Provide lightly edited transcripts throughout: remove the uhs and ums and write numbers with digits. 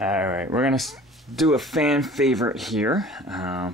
Alright, we're going to do a fan favorite here.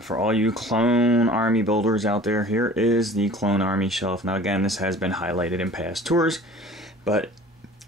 For all you clone army builders out there, here is the clone army shelf. Now again, this has been highlighted in past tours, but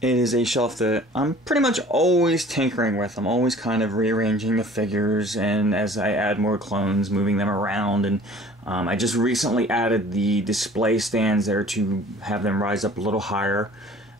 it is a shelf that I'm pretty much always tinkering with. I'm always kind of rearranging the figures, and as I add more clones, moving them around. And I just recently added the display stands there to have them rise up a little higher.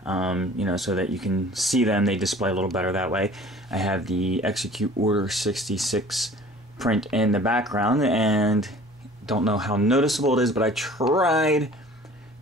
You know, so that you can see them, they display a little better that way. I have the Execute Order 66 print in the background, and don't know how noticeable it is, but I tried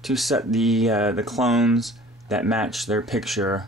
to set the clones that match their picture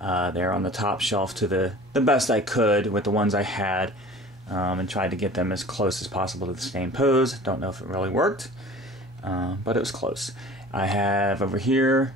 there on the top shelf to the best I could with the ones I had, and tried to get them as close as possible to the same pose. Don't know if it really worked, but it was close. I have over here,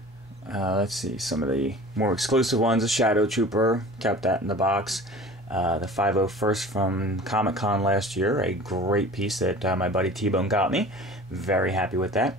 let's see, some of the more exclusive ones. A Shadow Trooper, kept that in the box. The 501st from Comic-Con last year, a great piece that my buddy T-Bone got me. Very happy with that.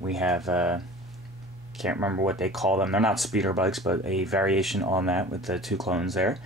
We have, can't remember what they call them. They're not speeder bikes, but a variation on that with the two clones there.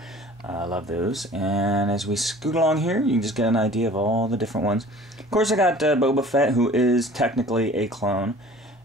I love those. And as we scoot along here, you can just get an idea of all the different ones. Of course, I got Boba Fett, who is technically a clone,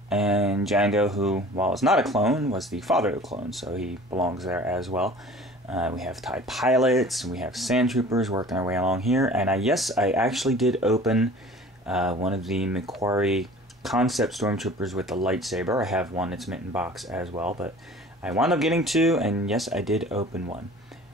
and Django, who, while is not a clone, was the father of the clone, so he belongs there as well. We have TIE pilots, and we have sand troopers working our way along here. And yes, I actually did open one of the Macquarie concept stormtroopers with the lightsaber. I have one that's mint in box as well, but I wound up getting two, and yes, I did open one.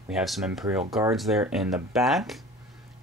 We have some Imperial Guards there in the back.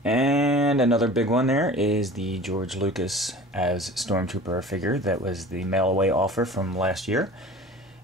And another big one there is the George Lucas as Stormtrooper figure that was the mail-away offer from last year.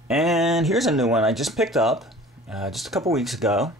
And here's a new one I just picked up just a couple weeks ago.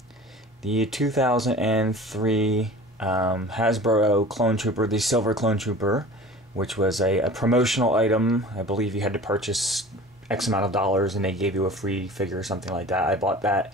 The 2003 Hasbro Clone Trooper, the Silver Clone Trooper, which was a promotional item. I believe you had to purchase X amount of dollars and they gave you a free figure or something like that. I bought that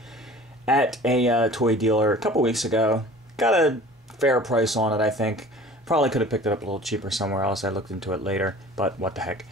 at a toy dealer a couple weeks ago. Got a fair price on it, I think. Probably could have picked it up a little cheaper somewhere else. I looked into it later, but what the heck.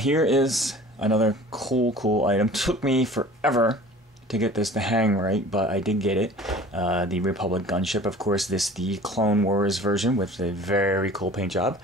Here is another cool item. Took me forever to get this to hang right, but I did get it. The Republic gunship, of course, the Clone Wars version with a very cool paint job.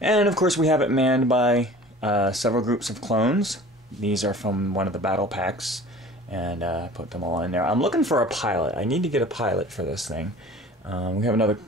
And of course we have it manned by several groups of clones. These are from one of the battle packs, and put them all in there. I'm looking for a pilot. I need to get a pilot for this thing. We have another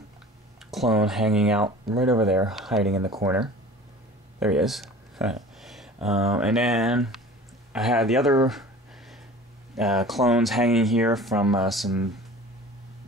clone hanging out right over there, hiding in the corner. There he is. And then I had the other clones hanging here from some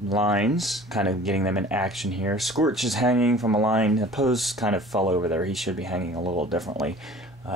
lines, kind of getting them in action here. Scorch is hanging from a line. The pose kind of fell over there. He should be hanging a little differently.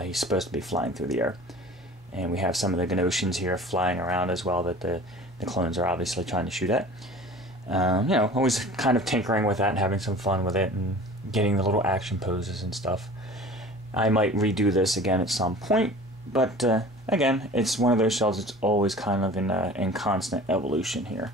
He's supposed to be flying through the air. And we have some of the Genosians here flying around as well that the clones are obviously trying to shoot at. You know, always kind of tinkering with that and having some fun with it and getting the little action poses and stuff. I might redo this again at some point, but again, it's one of those shelves that's always kind of in constant evolution here.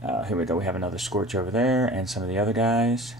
Here we go, we have another Scorch over there and some of the other guys.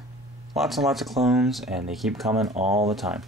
Lots and lots of clones, and they keep coming all the time.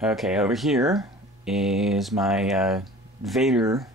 Okay, over here is my Vader,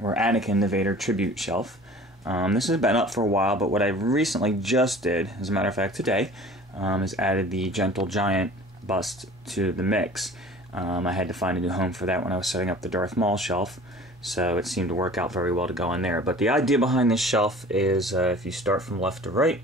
or Anakin the Vader tribute shelf. This has been up for a while, but what I recently just did, as a matter of fact today, is added the Gentle Giant bust to the mix. I had to find a new home for that when I was setting up the Darth Maul shelf, so it seemed to work out very well to go in there. But the idea behind this shelf is, if you start from left to right,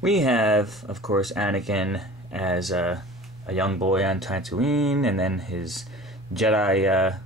we have, of course, Anakin as a young boy on Tatooine, and then his Jedi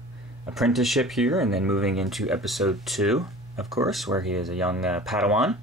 apprenticeship here, and then moving into Episode 2, of course, where he is a young Padawan,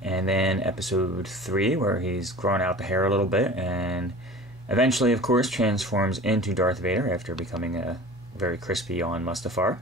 and then Episode 3, where he's grown out the hair a little bit, and eventually, of course, transforms into Darth Vader after becoming very crispy on Mustafar.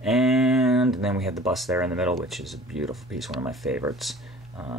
And then we have the bust there in the middle, which is a beautiful piece, one of my favorites.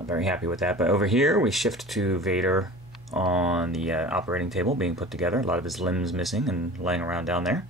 Very happy with that. But over here, we shift to Vader on the operating table being put together. A lot of his limbs missing and laying around down there.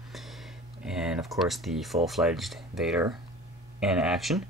And, of course, the full-fledged Vader in action.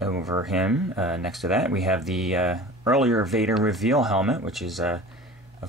Over him, next to that, we have the earlier Vader reveal helmet, which is, of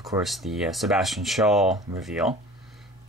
course, the Sebastian Shaw reveal.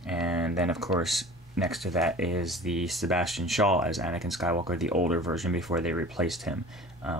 And then, of course, next to that is the Sebastian Shaw as Anakin Skywalker, the older version before they replaced him,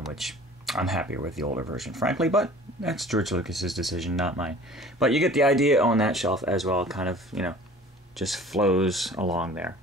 which I'm happier with the older version, frankly, but that's George Lucas's decision, not mine. But you get the idea on that shelf as well, kind of, just flows along there.